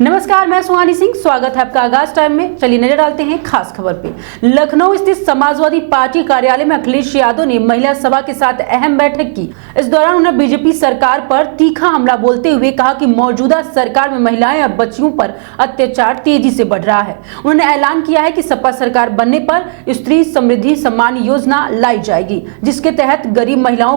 नमस्कार, मैं सुहानी सिंह। स्वागत है आपका आगाज टाइम में। चलिए नजर डालते हैं खास खबर पे। लखनऊ स्थित समाजवादी पार्टी कार्यालय में अखिलेश यादव ने महिला सभा के साथ अहम बैठक की। इस दौरान उन्होंने बीजेपी सरकार पर तीखा हमला बोलते हुए कहा कि मौजूदा सरकार में महिलाएं और बच्चियों पर अत्याचार तेजी से बढ़ रहा है। उन्होंने ऐलान किया है कि सपा सरकार बनने पर स्त्री समृद्धि सम्मान योजना लाई जाएगी, जिसके तहत गरीब महिलाओं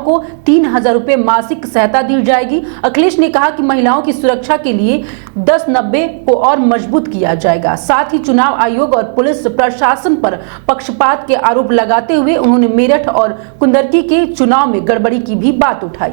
को 3000 रुपए मासिक सहायता दी जाएगी। अखिलेश ने कहा कि महिलाओं की सुरक्षा के लिए 10-90 को और मजबूत किया जाएगा। साथ ही चुनाव आयोग और पुलिस प्रशासन पर पक्षपात के आरोप लगाते हुए उन्होंने मेरठ और कुंदरकी के चुनाव में गड़बड़ी की भी बात उठाई।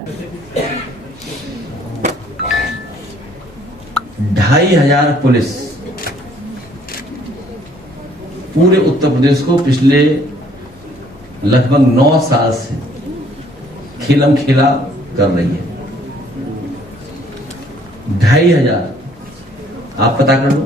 2500 पुलिस पूरे उत्तर प्रदेश को पिछले लगभग 9 साल से खेलम खेला कर रही है। 2500 आप पता कर लो,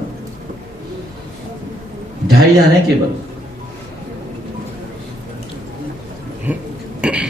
2500 है केवल।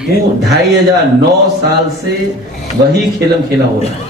वो 2500 9 साल से वही खेलम खेला हो रहा है।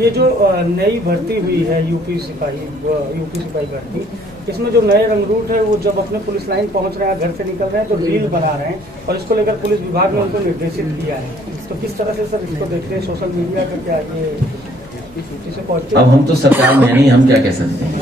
ये जो नई भर्ती हुई है यूपी सिपाही भर्ती, इसमें जो नए रंगरूट है वो जब अपने पुलिस लाइन पहुंच रहे हैं, घर से निकल रहे हैं तो रील बना रहे हैं और इसको लेकर पुलिस विभाग ने उनको निर्देशित किया है। तो किस तरह से सर इसको देखते हैं सोशल मीडिया का, क्या ये इस से पहुंचे? अब हम तो सरकार में नहीं, हम क्या कह सकते हैं।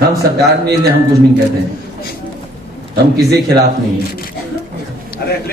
हम सरकार में हम कुछ नहीं कहते हैं, हम किसी के खिलाफ नहीं है।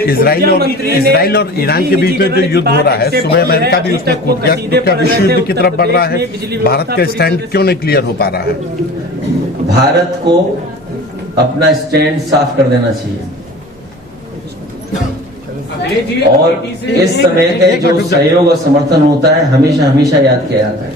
इजराइल और ईरान के बीच में जो युद्ध हो रहा है, सुबह अमेरिका भी उसमें कूद गया, तो क्या विश्व युद्ध की तरफ बढ़ रहा है? भारत का स्टैंड क्यों नहीं क्लियर हो पा रहा है? भारत को अपना स्टैंड साफ कर देना चाहिए और इस समय के जो सहयोग और समर्थन होता है हमेशा हमेशा याद किया जाता है।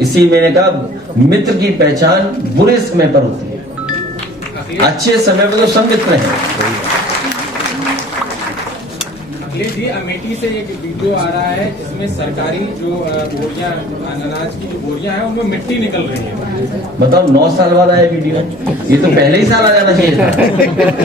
इसी मैंने कहा, मित्र की पहचान बुरे समय पर होती है, अच्छे समय पर तो सब मित्र हैं। जी, अमेठी से एक वीडियो आ रहा है जिसमें सरकारी जो बोरियां, अनाज की जो बोरियां हैं उनमें मिट्टी निकल रही है। बताओ, 9 साल बाद आया वीडियो, ये तो पहले ही साल आ जाना चाहिए था।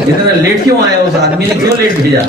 इतना लेट क्यों आया? उस आदमी ने क्यों लेट भेजा?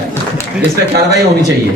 इस पर कार्रवाई होनी चाहिए।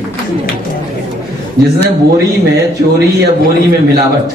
जिसने बोरी में चोरी या बोरी में मिलावट,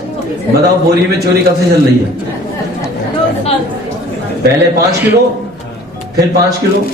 बताओ बोरी में चोरी कब से चल रही है? पहले 5 किलो, फिर 5 किलो।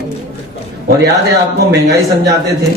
और याद है आपको, महंगाई समझाते थे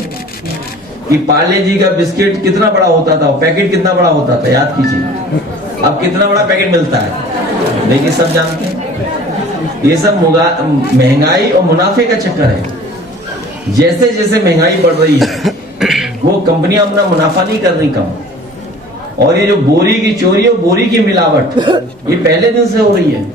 कि पार्ले जी का बिस्किट कितना बड़ा होता था, पैकेट कितना बड़ा होता था, याद कीजिए। अब कितना बड़ा पैकेट मिलता है, लेकिन सब जानते हैं ये सब महंगाई और मुनाफे का चक्कर है। जैसे जैसे महंगाई बढ़ रही है वो कंपनियां अपना मुनाफा नहीं कर रही कम। और ये जो बोरी की चोरी और बोरी की मिलावट, ये पहले दिन से हो रही है।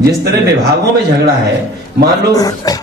जिस तरह विभागों में झगड़ा है, मान लो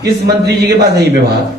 किस मंत्री जी के पास है ये विभाग,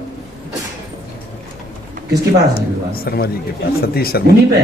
किसके पास है विभाग? शर्मा जी के पास, सतीश शर्मा। उन्हीं पे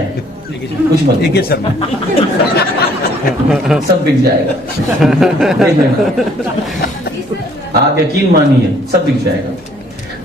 कुछ मत, एक शर्मा। सब बिक जाएगा, देख लेना, आप यकीन मानिए, सब बिक जाएगा।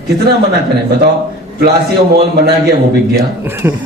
कितना मना करें बताओ? प्लासियो मॉल मना किया, वो बिक गया।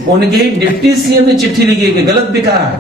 उनके ही डिप्टी सीएम ने चिट्ठी लिखी कि गलत बिका है।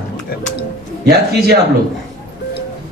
याद कीजिए आप लोग,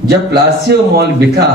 जब प्लासियो मॉल बिका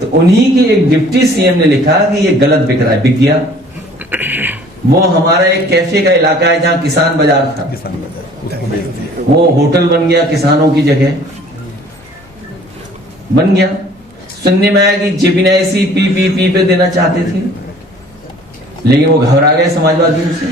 तो उन्हीं के एक डिप्टी सीएम ने लिखा कि ये गलत बिक रहा है, बिक गया। वो हमारा एक कैफे का इलाका है जहां किसान बाजार था, वो होटल बन गया किसानों की जगह बन गया। सुनने में आया कि जेपीएनआईसी पीपीपी पे देना चाहते थे, लेकिन वो घबरा गए समाजवादियों से,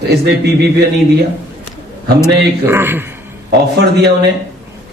तो इसलिए पीपीपी नहीं दिया। हमने एक ऑफर दिया उन्हें,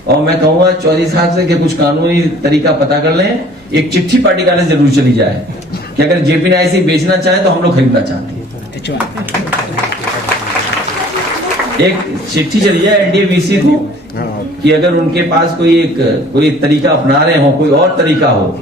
और मैं कहूंगा चौधरी साहब से कि कुछ कानूनी तरीका पता कर लें, एक चिट्ठी पार्टी का जरूर चली जाए कि अगर जेपीएनआईसी बेचना चाहे तो हम लोग खरीदना चाहते हैं। एक चिट्ठी चली जाए एनडीवीसी को कि अगर उनके पास कोई तरीका अपना रहे हो, कोई और तरीका हो,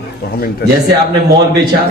जैसे आपने मॉल बेचा,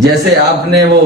जैसे आपने वो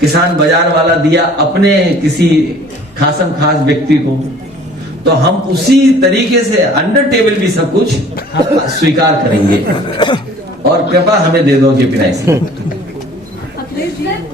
किसान बाजार वाला दिया अपने किसी खासम खास व्यक्ति को, तो हम उसी तरीके से अंडर टेबल भी सब कुछ स्वीकार करेंगे और कृपा हमें दे दो जेपीएनआईसी।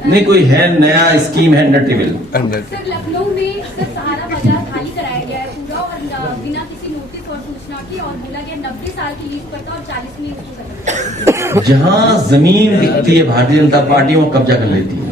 नहीं कोई है नया स्कीम है अंडर टेबल। सर, लखनऊ में सहारा बाजार खाली कराया गया है पूरा और बिना किसी नोटिस और सूचना की, और बोला गया 90 साल की लीज पर था और 40 में इसको जहां जमीन दिखती है भारतीय जनता पार्टी वो कब्जा कर लेती है।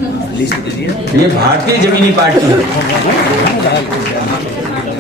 ये भारतीय जमीनी पार्टी है,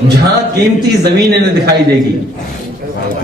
जहां कीमती जमीन इन्हें दिखाई देगी,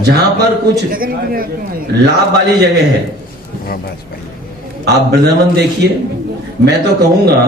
जहां पर कुछ लाभ वाली जगह है। आप वृंदावन देखिए, मैं तो कहूंगा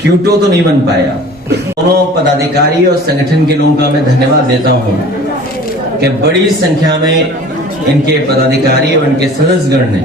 क्यूटो तो नहीं बन पाया। दोनों पदाधिकारी और संगठन के लोगों का मैं धन्यवाद देता हूं कि बड़ी संख्या में इनके पदाधिकारी और इनके सदस्यगण ने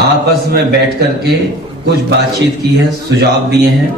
आपस में बैठ करके कुछ बातचीत की है, सुझाव दिए हैं,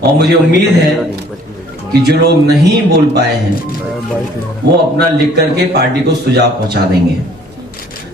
और मुझे उम्मीद है कि जो लोग नहीं बोल पाए हैं वो अपना लिख करके पार्टी को सुझाव पहुंचा देंगे,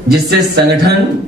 जिससे संगठन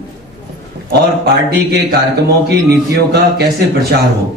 और पार्टी के कार्यक्रमों की नीतियों का कैसे प्रचार हो।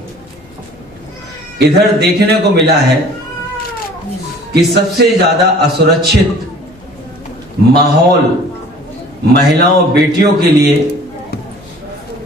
इधर देखने को मिला है कि सबसे ज्यादा असुरक्षित माहौल महिलाओं बेटियों के लिए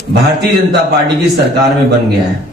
भारतीय जनता पार्टी की सरकार में बन गया है।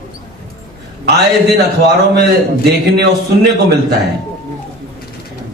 आए दिन अखबारों में देखने और सुनने को मिलता है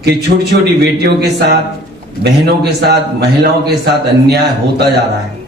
कि छोटी छोटी बेटियों के साथ, बहनों के साथ, महिलाओं के साथ अन्याय होता जा रहा है,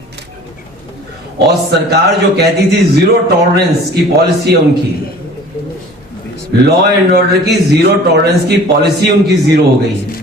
और सरकार जो कहती थी जीरो टॉलरेंस की पॉलिसी है उनकी, लॉ एंड ऑर्डर की जीरो टॉलरेंस की पॉलिसी उनकी जीरो हो गई है,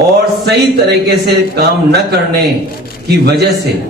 और सही तरीके से काम न करने की वजह से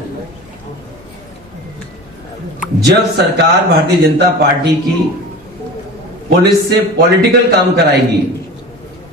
जब सरकार भारतीय जनता पार्टी की पुलिस से पॉलिटिकल काम कराएगी,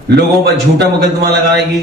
लोगों पर झूठा मुकदमा लगाएगी,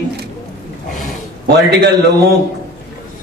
पॉलिटिकल लोगों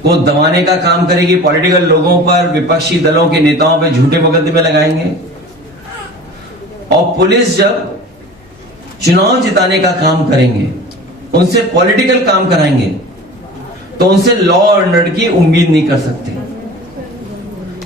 को दबाने का काम करेगी, पॉलिटिकल लोगों पर, विपक्षी दलों के नेताओं पर झूठे मुकदमे लगाएंगे, और पुलिस जब चुनाव जिताने का काम करेंगे, उनसे पॉलिटिकल काम कराएंगे, तो उनसे लॉ एंड ऑर्डर की उम्मीद नहीं कर सकते,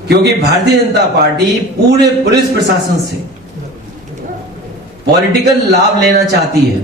क्योंकि भारतीय जनता पार्टी पूरे पुलिस प्रशासन से पॉलिटिकल लाभ लेना चाहती है,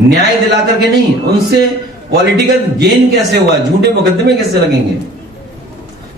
न्याय दिला करके नहीं। उनसे पॉलिटिकल गेन कैसे हुआ, झूठे मुकदमे कैसे लगेंगे,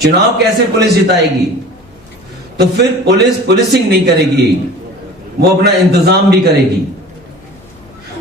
चुनाव कैसे पुलिस जिताएगी, तो फिर पुलिस पुलिसिंग नहीं करेगी, वो अपना इंतजाम भी करेगी,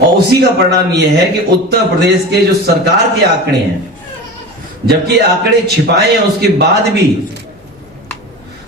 और उसी का परिणाम यह है कि उत्तर प्रदेश के जो सरकार के आंकड़े हैं, जबकि आंकड़े छिपाए हैं, उसके बाद भी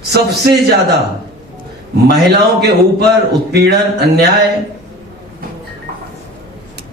सबसे ज्यादा महिलाओं के ऊपर उत्पीड़न, अन्याय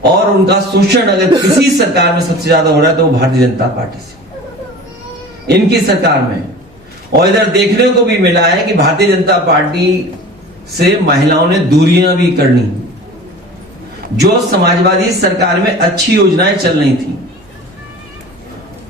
और उनका शोषण अगर किसी सरकार में सबसे ज्यादा हो रहा है तो वो भारतीय जनता पार्टी से, इनकी सरकार में। और इधर देखने को भी मिला है कि भारतीय जनता पार्टी से महिलाओं ने दूरियां भी कर ली। जो समाजवादी सरकार में अच्छी योजनाएं चल रही थी,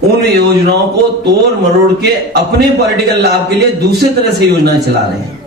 उन योजनाओं को तोड़ मरोड़ के अपने पॉलिटिकल लाभ के लिए दूसरे तरह से योजनाएं चला रहे हैं।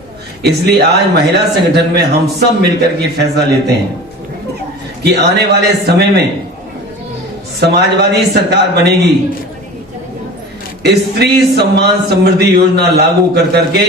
इसलिए आज महिला संगठन में हम सब मिलकर के फैसला लेते हैं कि आने वाले समय में समाजवादी सरकार बनेगी, स्त्री सम्मान समृद्धि योजना लागू कर करके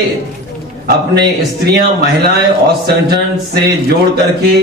अपने स्त्रियां, महिलाएं और संगठन से जोड़ करके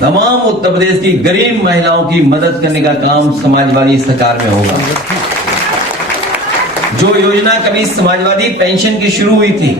तमाम उत्तर प्रदेश की गरीब महिलाओं की मदद करने का काम समाजवादी सरकार में होगा। जो योजना कभी समाजवादी पेंशन की शुरू हुई थी,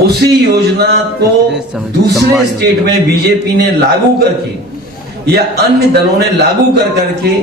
उसी योजना को दूसरे स्टेट में बीजेपी ने लागू करके या अन्य दलों ने लागू कर करके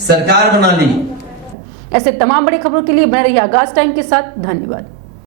सरकार बना ली। ऐसे तमाम बड़ी खबरों के लिए बने रहिए आगाज टाइम के साथ। धन्यवाद।